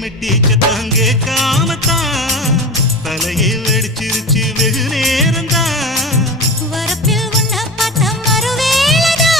மெட்டி சத்தம் கேட்காமத்தான் தலையை வெடிச்சிருச்சு வெகு நேரம்தான். வரப்பில் உன்ன பார்த்த மறுவேளதா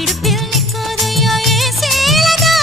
இடுப்பில் நிற்காதையா ஏன் சேலதா.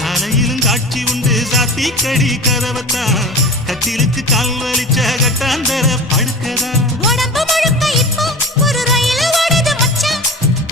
காலையிலும் காட்சி உண்டு சாத்தி கடி கதவத்தான் கத்திலுக்கு கால் வலிச்ச கட்டாந்தர படுக்கதா. உடம்பு முழுக்க இப்போ ஒரு ரயில் ஓடுது மச்சான்.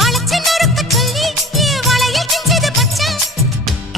வளைச்சு நொறுக்க சொல்லி என் வளையல் கிஞ்சது மச்சான்.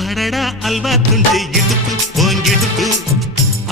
அடடா அல்வா துண்டு இடுப்பு ஓங்கிடுப்பு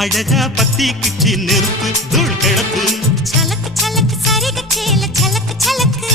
அழகா பத்தி கிச்சி நெருப்பு தூள் கிடப்பு. சலக்கு சலக்கு சரிக சேல சலக்கு சலக்கு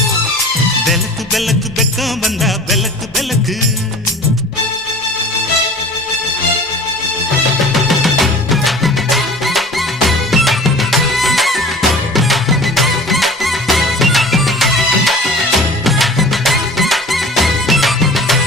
பெலக்கு பெலக்கு பெக்கம் வந்தா பெலக்கு பெலக்கு